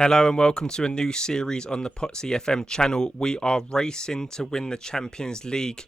Hello and welcome to a new series on the Potsy FM channel. We are racing to win the Champions League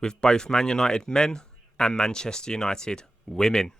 with both Man United men and Manchester United women.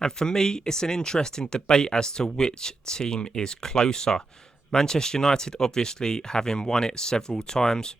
And for me, it's an interesting debate as to which team is closer. Manchester United obviously having won it several times,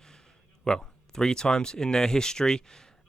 well, 3 times in their history.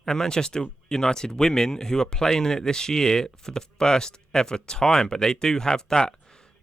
And Manchester United women who are playing in it this year for the first ever time. But they do have that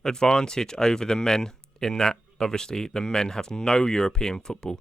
advantage over the men in that obviously the men have no European football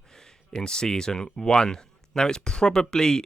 in season 1. Now it's probably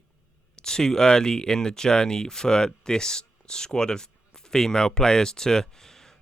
too early in the journey for this squad of female players to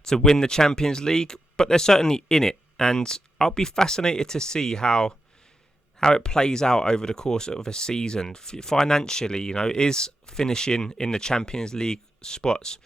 win the Champions League, but they're certainly in it, and I'll be fascinated to see how it plays out over the course of a season. Financially, is finishing in the Champions League spots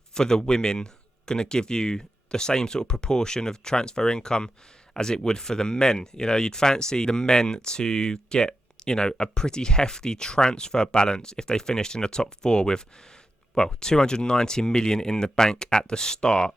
for the women going to give you the same sort of proportion of transfer income as it would for the men? You'd fancy the men to get, a pretty hefty transfer balance if they finished in the top 4 with, 290 million in the bank at the start.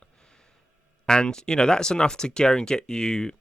And, that's enough to go and get you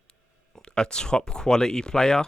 a top quality player,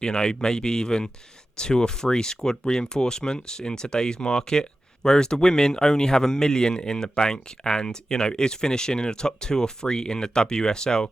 maybe even 2 or 3 squad reinforcements in today's market. Whereas the women only have 1 million in the bank and, is finishing in the top 2 or 3 in the WSL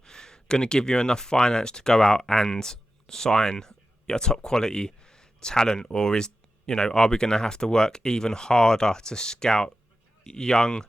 going to give you enough finance to go out and sign a top quality talent? Or are we going to have to work even harder to scout young,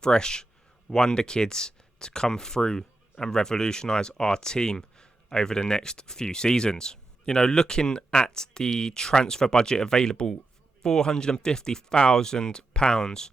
fresh wonder kids to come through and revolutionise our team over the next few seasons? Looking at the transfer budget available, £450,000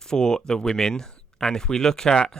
for the women. And if we look at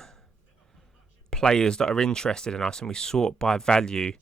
players that are interested in us and we sort by value,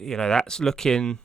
that's looking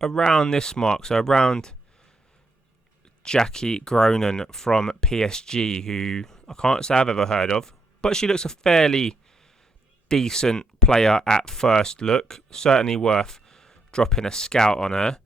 around this mark. So around Jackie Groenen from PSG, who I can't say I've ever heard of, but she looks a fairly decent player at first look. Certainly worth dropping a scout on her.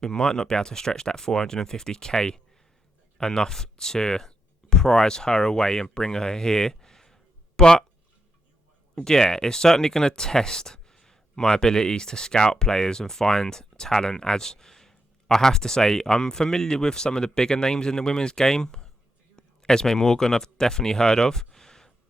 We might not be able to stretch that 450k enough to prize her away and bring her here. But yeah, it's certainly going to test my abilities to scout players and find talent, as I have to say I'm familiar with some of the bigger names in the women's game. Esme Morgan I've definitely heard of.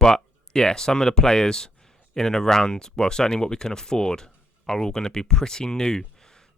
But yeah, some of the players in and around, certainly what we can afford, are all going to be pretty new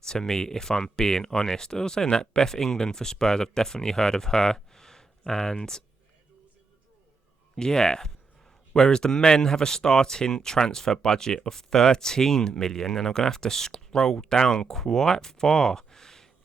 to me, if I'm being honest. I was saying that Beth England for Spurs, I've definitely heard of her. And yeah, whereas the men have a starting transfer budget of 13 million, and I'm going to have to scroll down quite far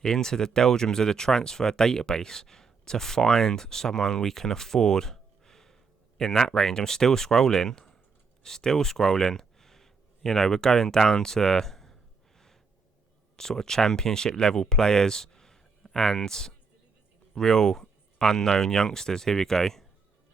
into the doldrums of the transfer database to find someone we can afford in that range. I'm still scrolling. We're going down to sort of championship level players and real unknown youngsters. Here we go.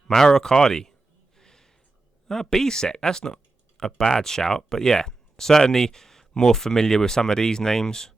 Mauro Icardi. BSEC. That's not a bad shout, but yeah, certainly more familiar with some of these names.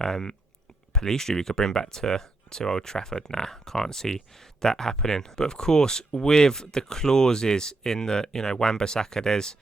Pelistri we could bring back to Old Trafford. Can't see that happening. But of course, with the clauses in the, Wan-Bissaka, there's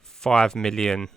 5 million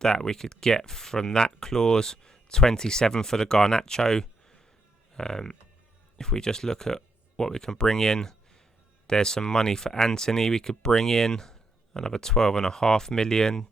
that we could get from that clause, 27 for the Garnacho. If we just look at what we can bring in, there's some money for Anthony we could bring in, another 12.5 million,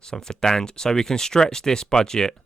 some for Dan. So we can stretch this budget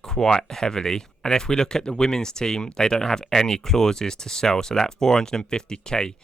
quite heavily. And if we look at the women's team, they don't have any clauses to sell, so that 450k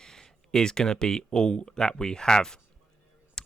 is going to be all that we have.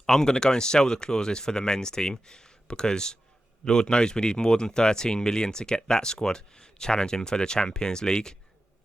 I'm going to go and sell the clauses for the men's team, because Lord knows we need more than 13 million to get that squad challenging for the Champions League.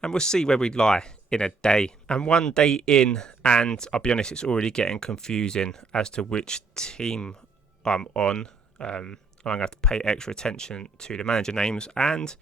And we'll see where we lie in a day. And one day in, and I'll be honest, it's already getting confusing as to which team I'm on. I'm going to have to pay extra attention to the manager names. And,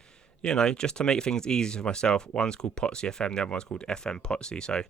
just to make things easy for myself, one's called Potsy FM, the other one's called FM Potsy. So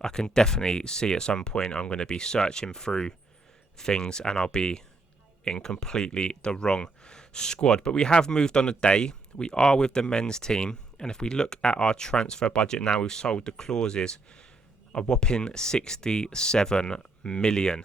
I can definitely see at some point I'm going to be searching through things and I'll be in completely the wrong squad. But we have moved on a day. We are with the men's team, and if we look at our transfer budget now, we've sold the clauses. a whopping 67 million.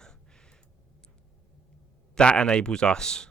That enables us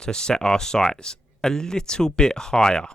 to set our sights a little bit higher.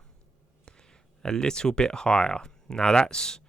A little bit higher. Now that's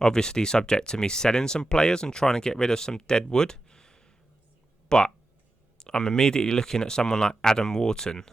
obviously subject to me selling some players and trying to get rid of some dead wood. But I'm immediately looking at someone like Adam Wharton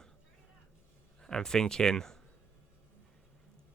and thinking,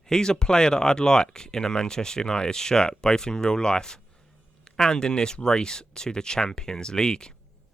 he's a player that I'd like in a Manchester United shirt, both in real life and in this race to the Champions League.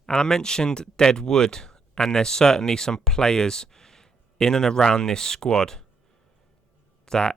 And I mentioned dead wood, and there's certainly some players in and around this squad that,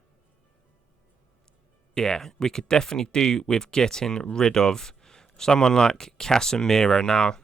yeah, we could definitely do with getting rid of. Someone like Casemiro. Now,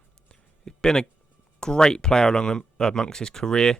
he's been a great player amongst his career,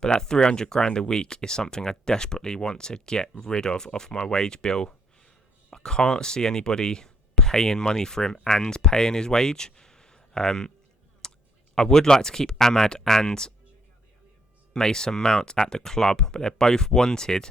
but that 300 grand a week is something I desperately want to get rid of off my wage bill. I can't see anybody paying money for him and paying his wage. I would like to keep Ahmad and Mason Mount at the club, but they're both wanted,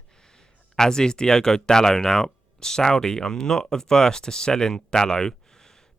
as is Diogo Dalot. Now, Saudi, I'm not averse to selling Dalot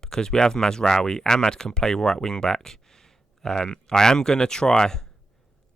because we have Mazraoui. Ahmad can play right wing back. I am going to try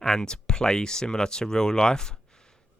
and play similar to real life.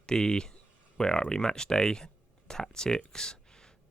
Where are we? Match day tactics.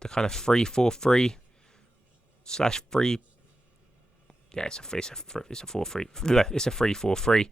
The kind of 3-4-3 / 3. Yeah, it's a 4-3. It's a 3-4-3.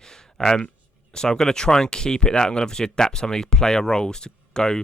So I'm going to try and keep it that. I'm going to obviously adapt some of these player roles to go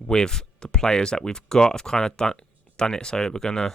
with the players that we've got. I've kind of done it so that we're going to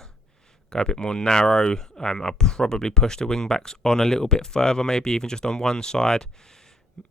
go a bit more narrow. I'll probably push the wing backs on a little bit further, maybe even just on one side.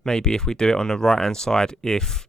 Maybe if we do it on the right hand side, if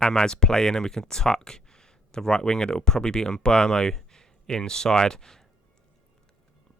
Ahmad's playing, and we can tuck the right winger, that will probably be Mbeumo inside.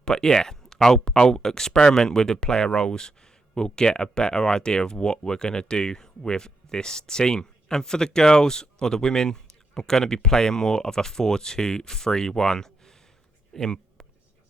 But yeah, I'll experiment with the player roles. We'll get a better idea of what we're going to do with this team. And for the girls or the women, I'm going to be playing more of a 4-2-3-1. In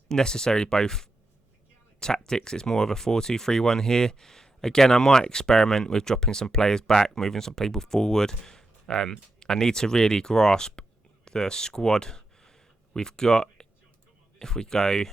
necessarily both tactics, it's more of a 4-2-3-1 here. Again, I might experiment with dropping some players back, moving some people forward. I need to really grasp the squad we've got. If we go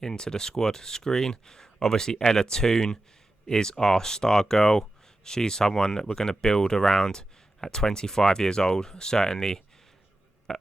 into the squad screen, obviously Ella Toone is our star girl. She's someone that we're going to build around at 25 years old. Certainly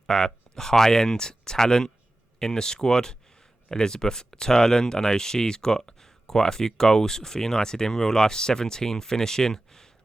a high-end talent in the squad. Elizabeth Turland, I know she's got quite a few goals for United in real life, 17 finishing.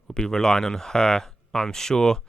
We'll be relying on her, I'm sure.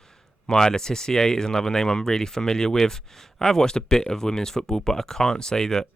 Maya Letitia is another name I'm really familiar with. I've watched a bit of women's football, but I can't say that,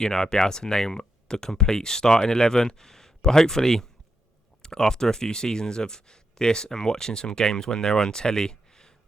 I'd be able to name the complete starting 11. But hopefully, after a few seasons of this and watching some games when they're on telly,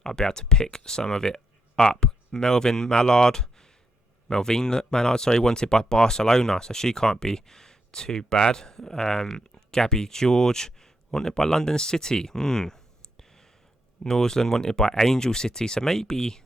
I'll be able to pick some of it up. Melvin Mallard, wanted by Barcelona, so she can't be too bad. Gabby George, wanted by London City. Norsland wanted by Angel City, so maybe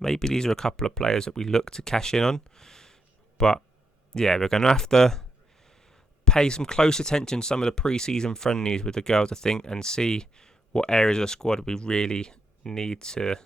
these are a couple of players that we look to cash in on. But yeah, we're going to have to pay some close attention to some of the pre-season friendlies with the girls, I think, and see what areas of the squad we really need to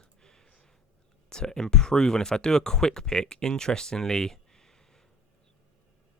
improve on. If I do a quick pick, interestingly,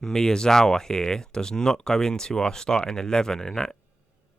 Miyazawa here does not go into our starting 11, and that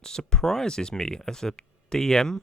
surprises me as a DM.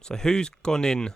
So who's gone in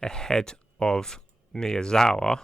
ahead of Miyazawa?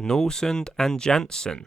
Nolsund and Jansen.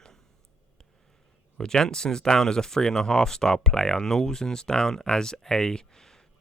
Well, Jansen's down as a 3.5 star player. Nolsund's down as a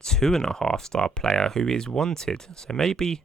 2.5 star player who is wanted. So maybe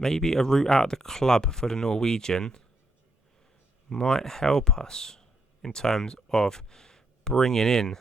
a route out of the club for the Norwegian might help us in terms of bringing in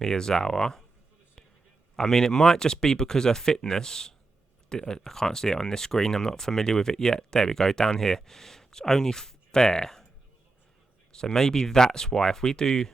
Miyazawa. I mean, it might just be because of fitness. I can't see it on this screen. I'm not familiar with it yet. There we go, down here. It's only fair. So maybe that's why. If we do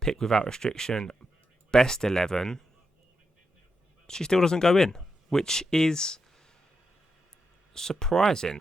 pick without restriction, best 11, she still doesn't go in, which is surprising.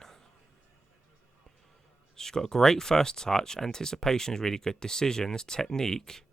She's got a great first touch. Anticipation is really good. Decisions, technique.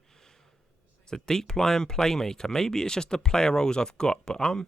It's a deep line playmaker. Maybe it's just the player roles I've got, but I'm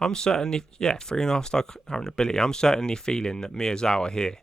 I'm certainly, 3.5-star current ability. I'm certainly feeling that Miyazawa here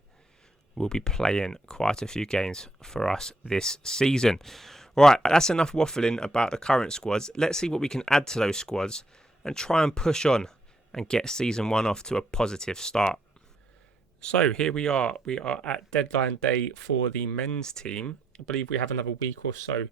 will be playing quite a few games for us this season. Right, that's enough waffling about the current squads. Let's see what we can add to those squads and try and push on and get season 1 off to a positive start. So here we are. We are at deadline day for the men's team. I believe we have another week or so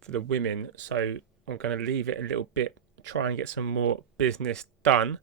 for the women. So I'm going to leave it a little bit, try and get some more business done.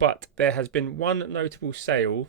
But there has been one notable sale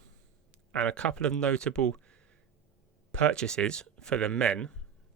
and a couple of notable purchases for the men.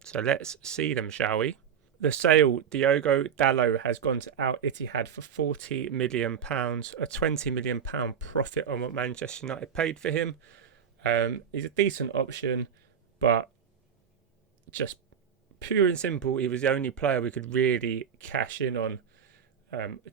So let's see them, shall we? The sale, Diogo Dalot has gone to Al Ittihad for £40 million, a £20 million profit on what Manchester United paid for him. He's a decent option, but just pure and simple, he was the only player we could really cash in on.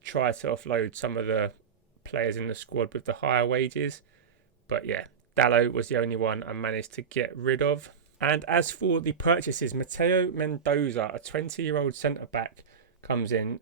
Try to offload some of the players in the squad with the higher wages. But yeah, Dalot was the only one I managed to get rid of. And as for the purchases, Mateo Mendoza, a 20-year-old centre-back, comes in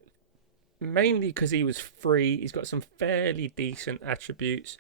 mainly because he was free. He's got some fairly decent attributes.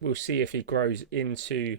We'll see if he grows into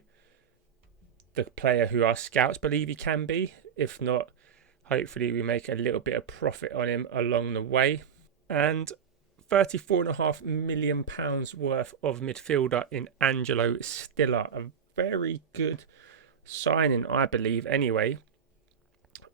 the player who our scouts believe he can be. If not, hopefully we make a little bit of profit on him along the way. And £34.5 million worth of midfielder in Angelo Stiller. A very good signing, I believe, anyway.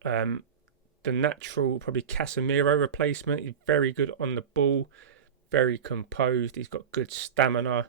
The natural, probably Casemiro replacement. He's very good on the ball, very composed. He's got good stamina,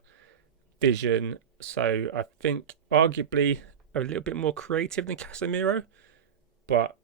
vision. So I think arguably a little bit more creative than Casemiro, but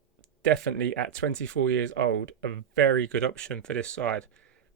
definitely at 24 years old, a very good option for this side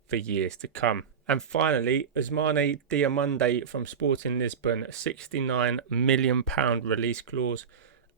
for years to come. And finally, Ousmane Diomande from Sporting Lisbon, £69 million release clause.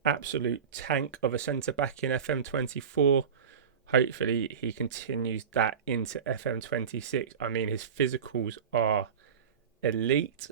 Absolute tank of a centre-back in FM24. Hopefully he continues that into FM26. I mean, his physicals are elite.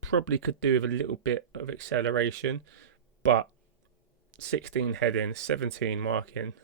Probably could do with a little bit of acceleration, but 16 heading, 17 marking,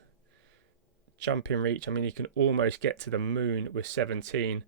jumping reach. I mean, he can almost get to the moon with 17.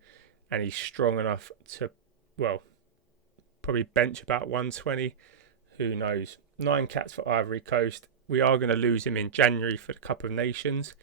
And he's strong enough to, well, probably bench about 120. Who knows? 9 caps for Ivory Coast. We are going to lose him in January for the Cup of Nations,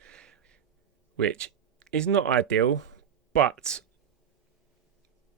which is not ideal. But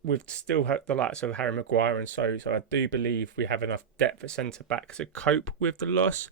we've still had the likes of Harry Maguire and so I do believe we have enough depth at centre-back to cope with the loss.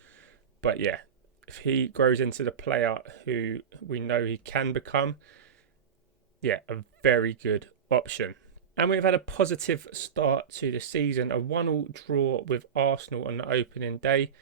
But yeah, if he grows into the player who we know he can become, yeah, a very good option. And we've had a positive start to the season, a 1-1 draw with Arsenal on the opening day,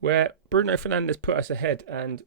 where Bruno Fernandes put us ahead and,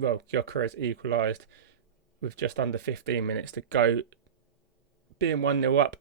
well, Gyökeres equalised with just under 15 minutes to go. Being 1-0 up,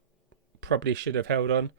probably should have held on,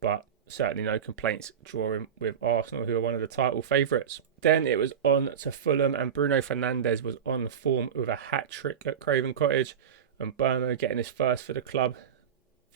but certainly no complaints drawing with Arsenal, who are one of the title favourites. Then it was on to Fulham, and Bruno Fernandes was on form with a hat-trick at Craven Cottage. And Burma getting his first for the club.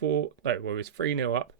He was 3-0 up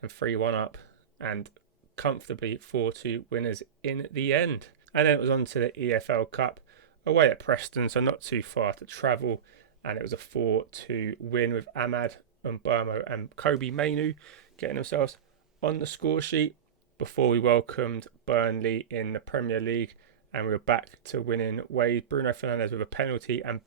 and 3-1 up, and comfortably 4-2 winners in the end. And then it was on to the EFL Cup away at Preston, so not too far to travel. And it was a 4-2 win with Ahmad and Burma and Kobe Mainu getting themselves on the score sheet before we welcomed Burnley in the Premier League. And we were back to winning ways. Bruno Fernandes with a penalty and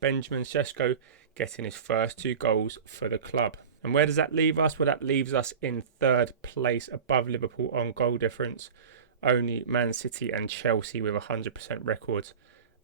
Benjamin Sesko getting his first 2 goals for the club. And where does that leave us? Well, that leaves us in 3rd place above Liverpool on goal difference. Only Man City and Chelsea with 100% records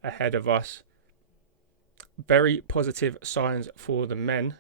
ahead of us. Very positive signs for the men.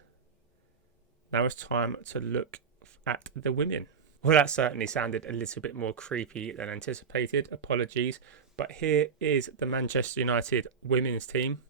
Now it's time to look at the women. Well, that certainly sounded a little bit more creepy than anticipated. Apologies. But here is the Manchester United women's team.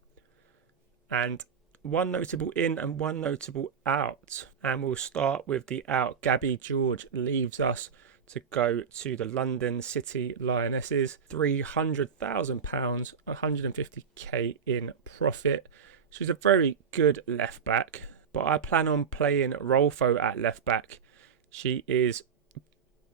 And one notable in and one notable out. And we'll start with the out. Gabby George leaves us to go to the London City Lionesses. £300,000, 150k in profit. She's a very good left back, but I plan on playing Rolfo at left back. She is,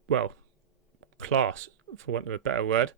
well, class, for want of a better word.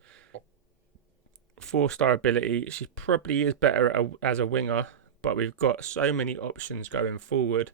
4-star ability. She probably is better as a winger, but we've got so many options going forward,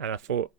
and I thought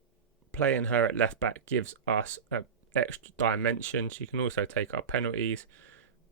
playing her at left back gives us an extra dimension. She can also take our penalties,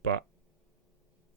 but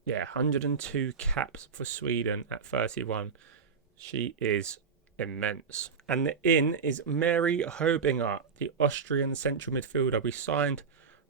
yeah, 102 caps for Sweden at 31. She is immense. And the in is Mary Hobinger, the Austrian central midfielder we signed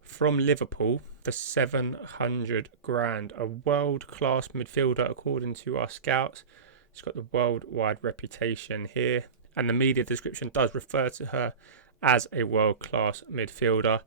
from Liverpool for 700 grand. A world-class midfielder according to our scouts. She's got the worldwide reputation here, and the media description does refer to her as a world-class midfielder.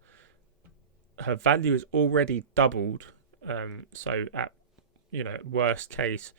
Her value is already doubled, so at worst case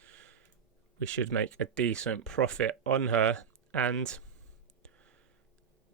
we should make a decent profit on her. And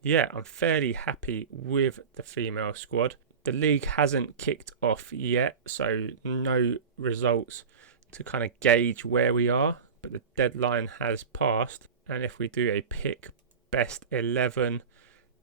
yeah, I'm fairly happy with the female squad. The league hasn't kicked off yet, so no results to kind of gauge where we are, but the deadline has passed, and if we do a pick best 11,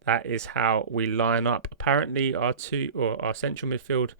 that is how we line up. Apparently our central midfield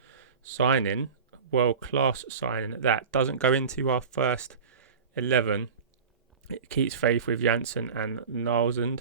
signing, world-class signing, that doesn't go into our first 11. It keeps faith with Janssen and Nalsund,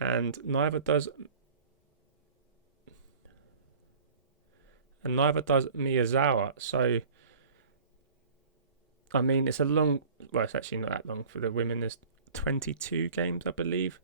and neither does Miyazawa. So I mean, it's actually not that long for the women. There's 22 games, I believe,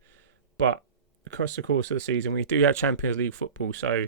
but across the course of the season we do have Champions League football, so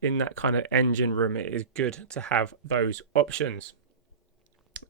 in that kind of engine room it is good to have those options.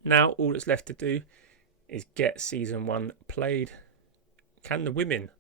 Now all that's left to do is get season 1 played. Can the women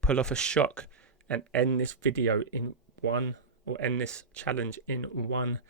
pull off a shock and end this video in one, or end this challenge in one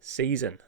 season?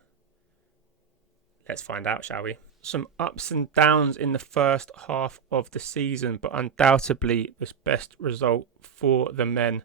Let's find out, shall we? Some ups and downs in the first half of the season, but undoubtedly the best result for the men.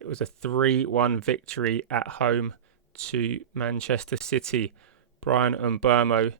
It was a 3-1 victory at home to Manchester City. Bryan Mbeumo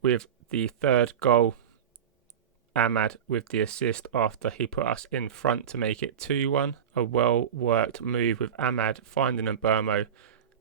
with the third goal. Ahmad with the assist after he put us in front to make it 2-1. A well-worked move with Ahmad finding Mbeumo,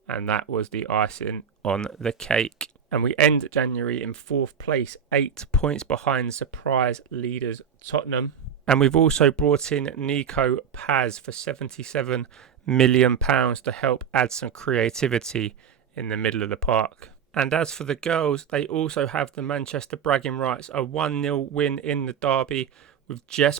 and that was the icing on the cake. And we end January in 4th place, 8 points behind surprise leaders Tottenham. And we've also brought in Nico Paz for £77 million to help add some creativity in the middle of the park. And as for the girls, they also have the Manchester bragging rights, a 1-0 win in the derby, with Jess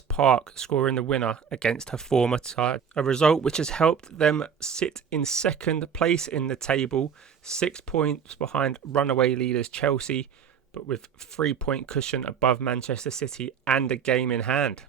Park scoring the winner against her former side. A result which has helped them sit in second place in the table, 6 points behind runaway leaders Chelsea, but with 3-point cushion above Manchester City and a game in hand.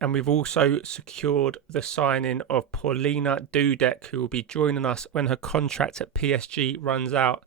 And we've also secured the signing of Paulina Dudek, who will be joining us when her contract at PSG runs out,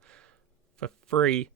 for free.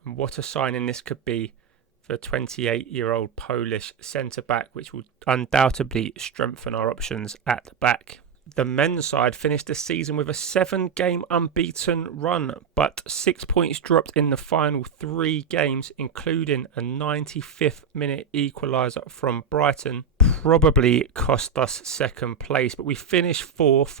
And what a signing this could be for a 28-year-old Polish centre-back, which will undoubtedly strengthen our options at the back. The men's side finished the season with a 7-game unbeaten run, but 6 points dropped in the final 3 games, including a 95th minute equaliser from Brighton. Probably cost us second place, but we finished 4th.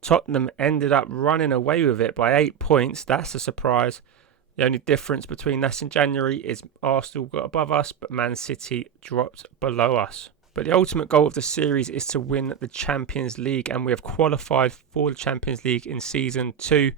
Tottenham ended up running away with it by 8 points. That's a surprise. The only difference between us in January is Arsenal got above us, but Man City dropped below us. But the ultimate goal of the series is to win the Champions League, and we have qualified for the Champions League in Season 2.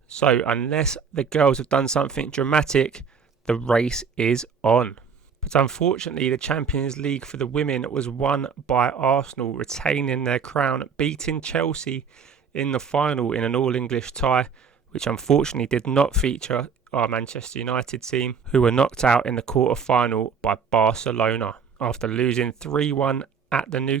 So unless the girls have done something dramatic, the race is on. But unfortunately, the Champions League for the women was won by Arsenal, retaining their crown, beating Chelsea in the final in an all-English tie, which unfortunately did not feature our Manchester United team, who were knocked out in the quarter-final by Barcelona after losing 3-1 at the Nou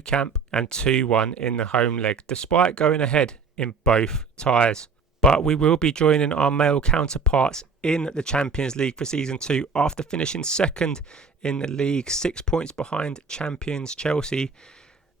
Camp and 2-1 in the home leg, despite going ahead in both ties. But we will be joining our male counterparts in the Champions League for Season 2 after finishing second in the league, 6 points behind champions Chelsea,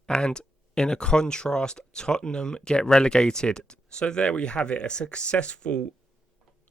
and in a contrast, Tottenham get relegated. So there we have it, a successful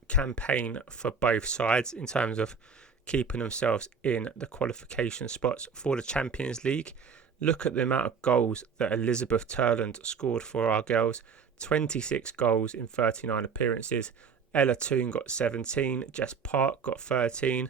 campaign for both sides in terms of keeping themselves in the qualification spots for the Champions League. Look at the amount of goals that Elizabeth Turland scored for our girls. 26 goals in 39 appearances. Ella Toone got 17. Jess Park got 13.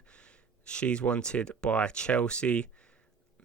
She's wanted by Chelsea.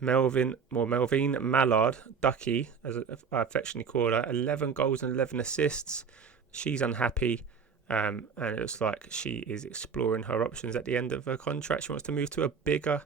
Melvine Mallard, Ducky, as I affectionately call her, 11 goals and 11 assists. She's unhappy, and it looks like she is exploring her options at the end of her contract. She wants to move to a bigger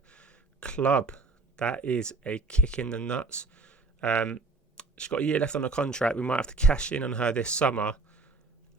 club. That is a kick in the nuts. She's got a year left on her contract. We might have to cash in on her this summer.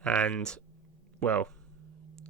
And, well,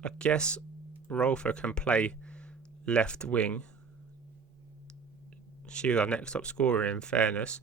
I guess Rolfer can play left wing. She was our next top scorer, in fairness,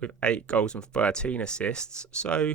with 8 goals and 13 assists. So,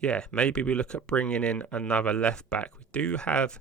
yeah, maybe we look at bringing in another left back. We do have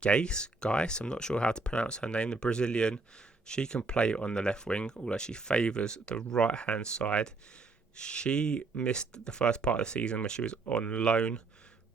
Gais, I'm not sure how to pronounce her name, the Brazilian. She can play on the left wing, although she favours the right-hand side. She missed the first part of the season where she was on loan,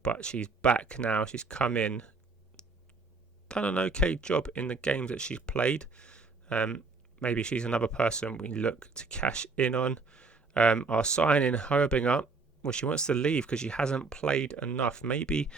but she's back now. She's come in, done an okay job in the games that she's played. Maybe she's another person we look to cash in on. Our signing Herbinger, well, she wants to leave because she hasn't played enough. Maybe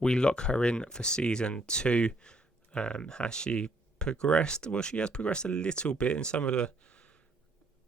we lock her in for season 2. Has she progressed? Well, she has progressed a little bit in some of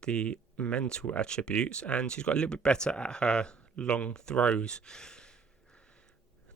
the mental attributes, and she's got a little bit better at her long throws.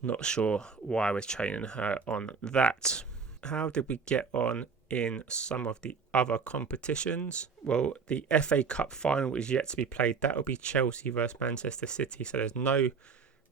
Not sure why I was training her on that. How did we get on in some of the other competitions? Well, the FA Cup final is yet to be played. That will be Chelsea versus Manchester City. So there's no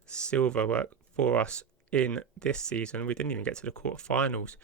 silverware for us in this season. We didn't even get to the quarterfinals.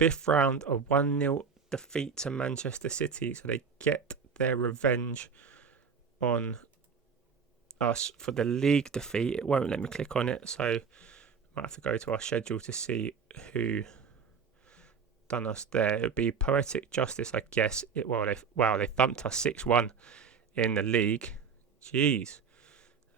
5th round, a 1-0 defeat to Manchester City. So they get their revenge on us for the league defeat. It won't let me click on it. So I might have to go to our schedule to see who done us there. It would be Poetic Justice, I guess. They thumped us 6-1 in the league. Jeez.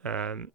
That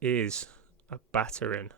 is a battering.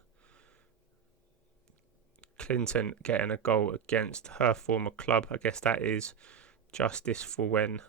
Clinton getting a goal against her former club. I guess that is justice for when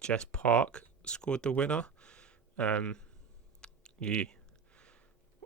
Jess Park scored the winner. Yeah.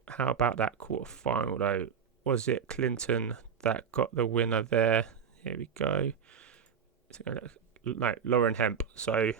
How about that quarter final though? Was it Clinton that got the winner there? Here we go. No, Lauren Hemp. So,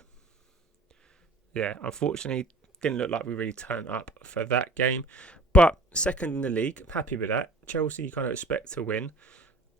yeah, unfortunately, didn't look like we really turned up for that game. But second in the league, happy with that. Chelsea, you kind of expect to win.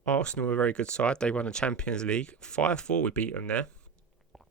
Arsenal are a very good side. They won the Champions League. 5-4, we beat them there.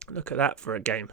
Look at that for a game.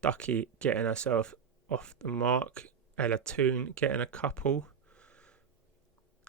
Ducky getting herself off the mark. Ella Toon getting a couple.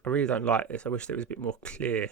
I really don't like this. I wish there was a bit more clear,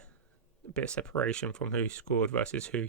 a bit of separation from who scored versus who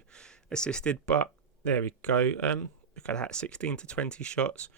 assisted. But there we go. Look at that, 16 to 20 shots.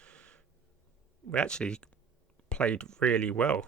We actually played really well.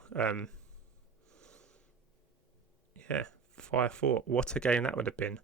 5-4. What a game that would have been.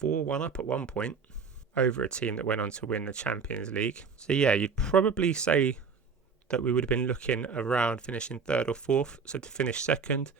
4-1 up at one point over a team that went on to win the Champions League. So yeah, you'd probably say that we would have been looking around finishing 3rd or 4th. So to finish 2nd,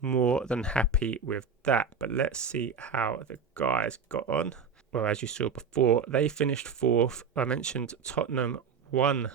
more than happy with that. But let's see how the guys got on. Well, as you saw before, they finished 4th. I mentioned Tottenham won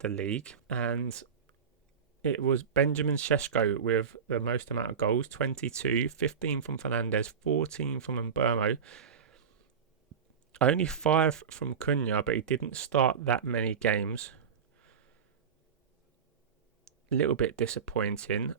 the league, and it was Benjamin Šeško with the most amount of goals, 22, 15 from Fernandes, 14 from Mbeumo. Only 5 from Cunha, but he didn't start that many games. A little bit disappointing.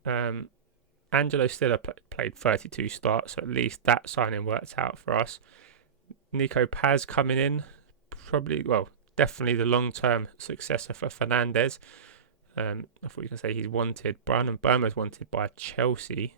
Angelo Stiller played 32 starts, so at least that signing worked out for us. Nico Paz coming in, definitely the long-term successor for Fernandes. I thought you can say he's wanted. Brian Mbeumo's wanted by Chelsea.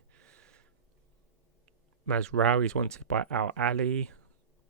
Mazraoui's wanted by Al Ahly.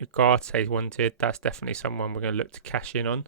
Ugarte's wanted. That's definitely someone we're going to look to cash in on.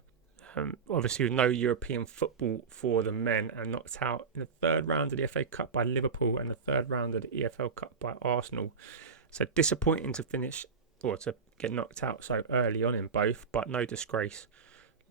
Obviously, with no European football for the men, and knocked out in the 3rd round of the FA Cup by Liverpool and the 3rd round of the EFL Cup by Arsenal. So disappointing to finish or to get knocked out so early on in both, but no disgrace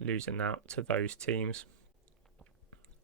losing out to those teams.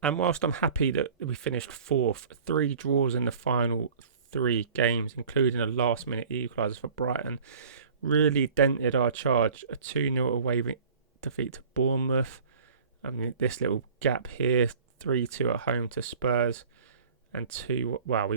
And whilst I'm happy that we finished 4th, 3 draws in the final 3 games, including a last-minute equaliser for Brighton, really dented our charge. A 2-0 away defeat to Bournemouth. I mean, this little gap here, 3-2 at home to Spurs. and we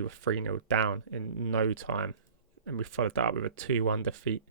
were 3-0 down in no time, and we followed that up with a 2-1 defeat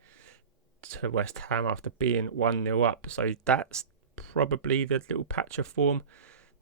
to West Ham after being 1-0 up. So that's probably the little patch of form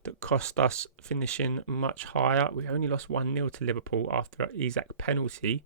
that cost us finishing much higher. We only lost 1-0 to Liverpool after an Isak penalty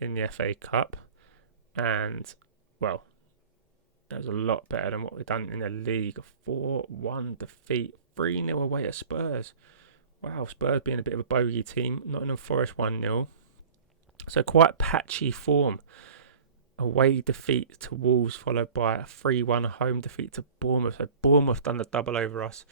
in the FA Cup, and well, that was a lot better than what we've done in the league. A 4-1 defeat, 3-0 away at Spurs. Wow, Spurs being a bit of a bogey team. Nottingham Forest 1-0. So quite patchy form. Away defeat to Wolves, followed by a 3-1 home defeat to Bournemouth. So Bournemouth done the double over us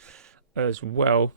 as well.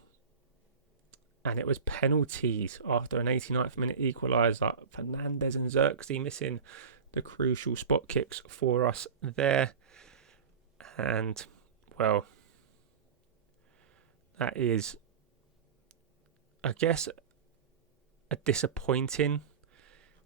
And it was penalties after an 89th minute equaliser. Fernandes and Xerxes missing the crucial spot kicks for us there. And, well, that is, I guess, a disappointing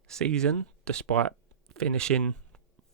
season despite finishing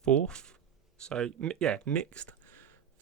4th. So, yeah, mixed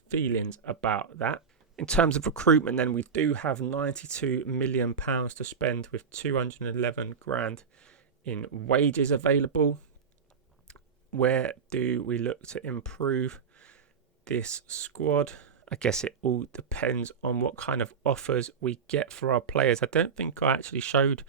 feelings about that. In terms of recruitment, then, we do have £92 million to spend with 211 grand in wages available. Where do we look to improve this squad? I guess it all depends on what kind of offers we get for our players. I don't think I actually showed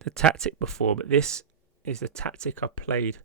the tactic before, but this is the tactic I played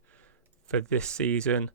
for this season.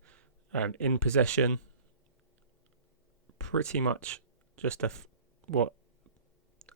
In possession, pretty much just what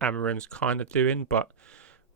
Amarim's kind of doing, but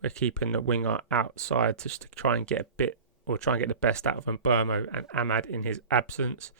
we're keeping the winger outside just to try and get the best out of Mbeumo and Ahmad in his absence.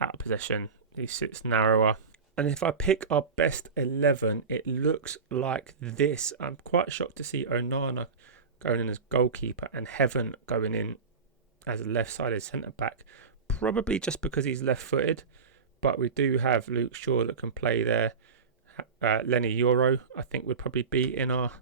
Out of possession, he sits narrower. And if I pick our best 11, it looks like this. I'm quite shocked to see Onana going in as goalkeeper and Heaven going in as a left-sided centre-back. Probably just because he's left-footed, but we do have Luke Shaw that can play there. Lenny Yoro, I think, would probably be in our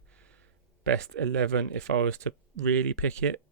best 11 if I was to really pick it.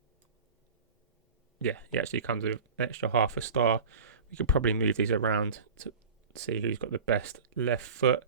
Yeah, he actually comes with an extra half a star. We could probably move these around to see who's got the best left foot.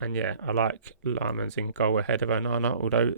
And yeah, I like Lammers in goal ahead of Onana, although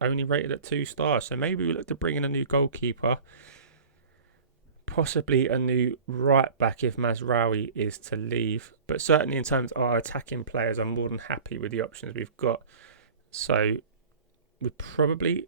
only rated at 2 stars. So maybe we look to bring in a new goalkeeper. Possibly a new right back if Mazraoui is to leave. But certainly in terms of our attacking players, I'm more than happy with the options we've got. So we probably,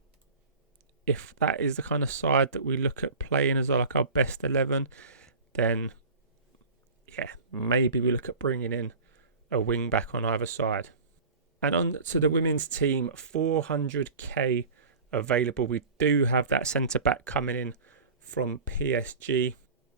if that is the kind of side that we look at playing as like our best 11, then yeah, maybe we look at bringing in a wing back on either side. And on to the women's team, 400k available. We do have that centre back coming in from PSG,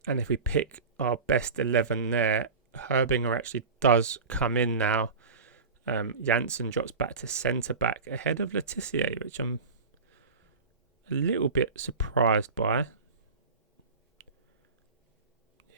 and if we pick our best 11 there, Herbinger actually does come in now. Janssen drops back to centre back ahead of Letitia, which I'm a little bit surprised by.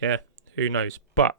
Yeah, who knows? But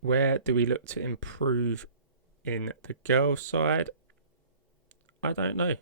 where do we look to improve in the girls' side? I don't know.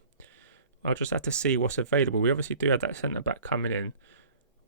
I'll just have to see what's available. We obviously do have that centre-back coming in.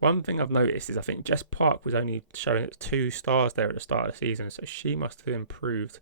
One thing I've noticed is I think Jess Park was only showing at 2 stars there at the start of the season, so she must have improved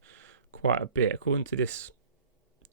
quite a bit. According to this,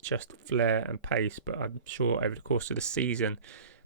just flair and pace, but I'm sure over the course of the season,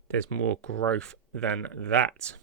there's more growth than that.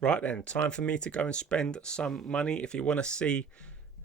Right then, time for me to go and spend some money. If you want to see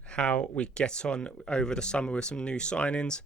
how we get on over the summer with some new signings,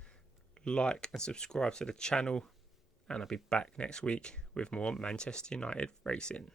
like and subscribe to the channel. And I'll be back next week with more Manchester United racing.